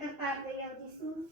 tempat yang Yesus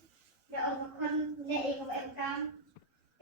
dah orang kon le ego engkam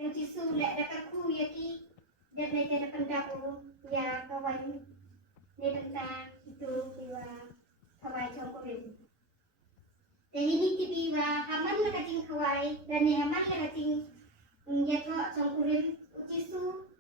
yang Yesus le dah ku yaki dan le dah pendaku ya kawan le tentang itu biwa kawai congkorin dan ini tiba haman la kacing kawai dan ni haman la kacing ya tho congkorin Yesus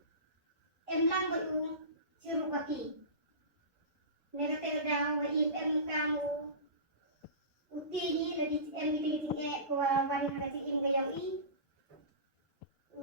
lang beru ciru kaki negatif dah wa em kamu uti ni lagi em gitu ko wari hati im gayau I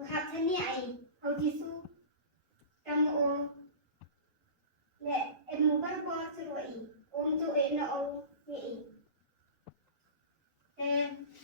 hak seni ai hau Yesus kamu o le em bar ko ciru I tu no o ni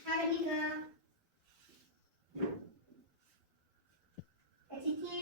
hari ni ga Citi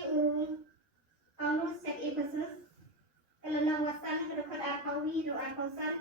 Paulus set Efesus kalau nawasan kedekat akawi doa kausan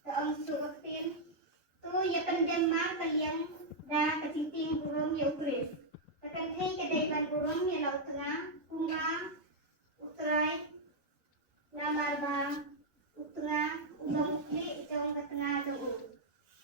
doa suwatin tu ya pendema kalian dah kecinting burung ya ukris tekan hei kedai ban burung ya laut tengah bunga utrai namar bang utengah udang ukli jong ke tengah jong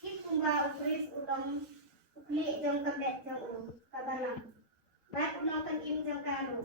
hik bunga ukris udang ukli jong ke bet jong kabalang bat unokan im jong karu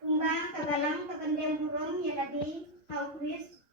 kumbang kabalang kakandem burung ya tadi hau kuis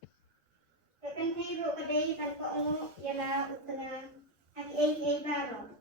kakan hero kadai tanpa ongo ya la utana hak ei baro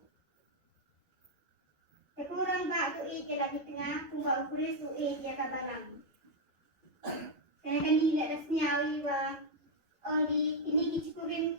kurang ba tu ya lagi tengah kumbang kuis tu ya kabalang kakan ni la dasnyawi wa oli ini gicikurin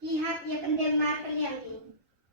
hihat ya kendem mar kalian ni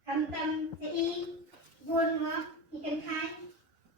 kamtam sei bon wa ikan kai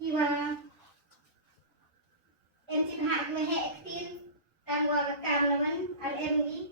iwa em chỉ hạ người hệ tin đang qua cái cam là vẫn ăn em nghĩ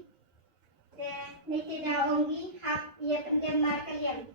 nên chỉ đào ông nghĩ học về phần đem mà cái liền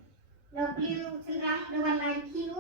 nó kêu chân răng nó hoàn lại kêu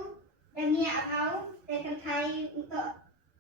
đang nghe áo để cần thay untuk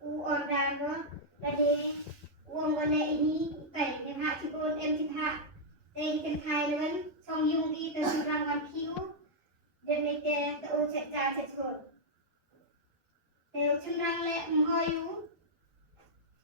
organ đó là để uangวันini teh em hạ chỉ con em chỉ hạ để cần thay nó vẫn xong dùng đi từ chân răng hoàn kêu để mình để tự chạy ra chạy rồi để chân răng lẹ mỏi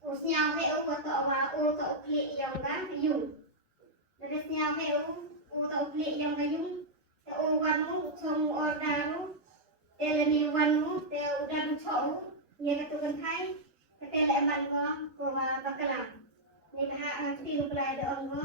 usnyau heu wa to kli yang ga yung dari snyau heu to kli yang ga yung te o wanu song ordaru te ni wanu te udah du chou ye ka tu kan thai te le man ko wa bakalam ni ka ha ti lu lai de ong ko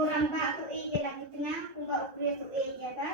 orang ba tu e ye la kitna ku ba upre tu e ye ka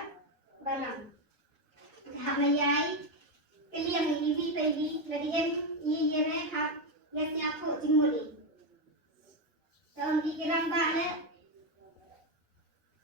balam ha mayai keliang ni vi pe vi la di em ye re ha Yasnya aku cimuli. Tahun pikiran balik,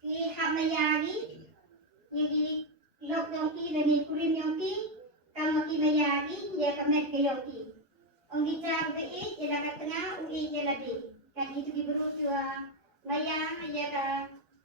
ki hamayari, yagi lok yongki dan kurim yongki, kalau ki mayari, ya kamet ke yongki. Ongi cara be, ya kat tengah, ui ya ladi. Kan itu diburu jua maya, ya ka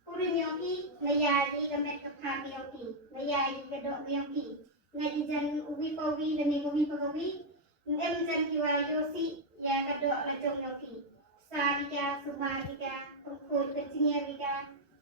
kurim yongki, mayari kamet ke phat yongki, mayari ke dok yongki. Ngaji jan ubi pawi dan ubi pawi. Em jan kiwa yosi ya kadok la jong yoki sarika sumarika pengkoi kecingnya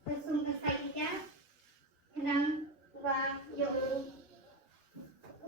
pesum kesaika kenang wa yo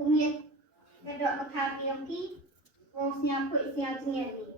umit kadok makam yoki osnya poi sia jingeri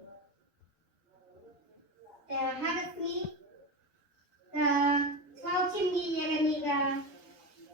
hadas ni sau chimgi ya gani ga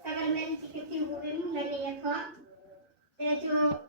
sagal men sikiti burin lani ya thot jo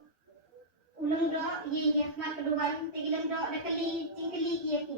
ulang do ye ya mat keduan tigilang do da kali tingkali ye ki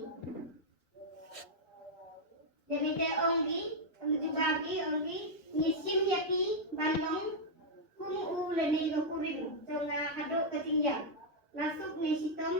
jadi te ongi untuk bagi ongi nyisim ya ki bandong kum u le ni go kurin jonga hadok ketinggal masuk ni sitom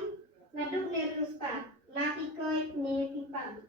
naduk ni ruspa laki koi ni pimpang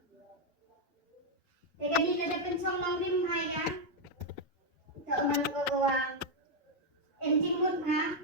jadi ada pensong nong rim hai ya tak man go goang enjing mut ha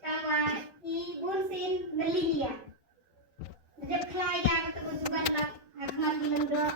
kawa I bunsin melilia. Jadi kelai yang itu juga lah hakmat lendo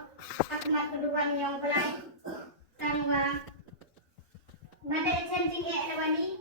hakmat keduan yang belai kawa nada changing lewani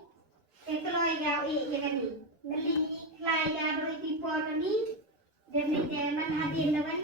kelai yang yang ini meli kelai yang beri tipu ni dan zaman hadir lawan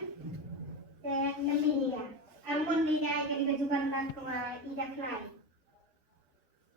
melilia. Almond ni yang juga lah kawa ida kelai.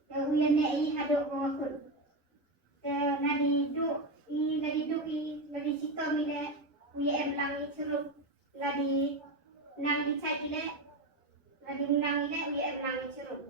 Kemudian ni hadok wakut. Nadi du i nadi sitom ine uye em lang i surup ladi nang di ile lagi menang ile wi menang curug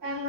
tang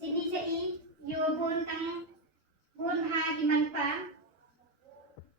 sini sei yo bun tang bun ha di manpa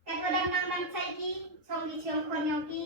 kat odang nang nang sai ki song di chiong kon yong ki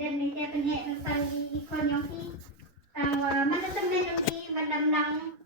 dan ni te pen he tang di kon yong ki tang man tem men yong ki man nang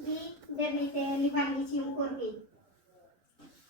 di dan ni te liwan di chiong kon ki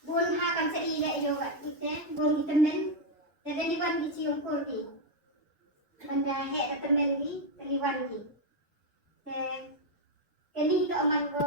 bun ha kan sei ile yo ga ite bun di temen dan liwan di chiong kon ki benda hek temen ni liwan ni kini to man ko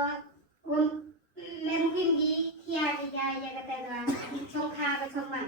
meruhin di kia di ya kata ga chong kha ga chong man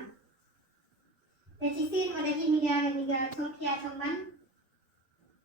te chisin pada ki miga chong kia chong man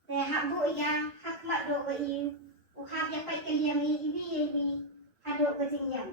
te hak bu ya hak mak do ga i u hak ya pai ke liang i wi hado ga jing yang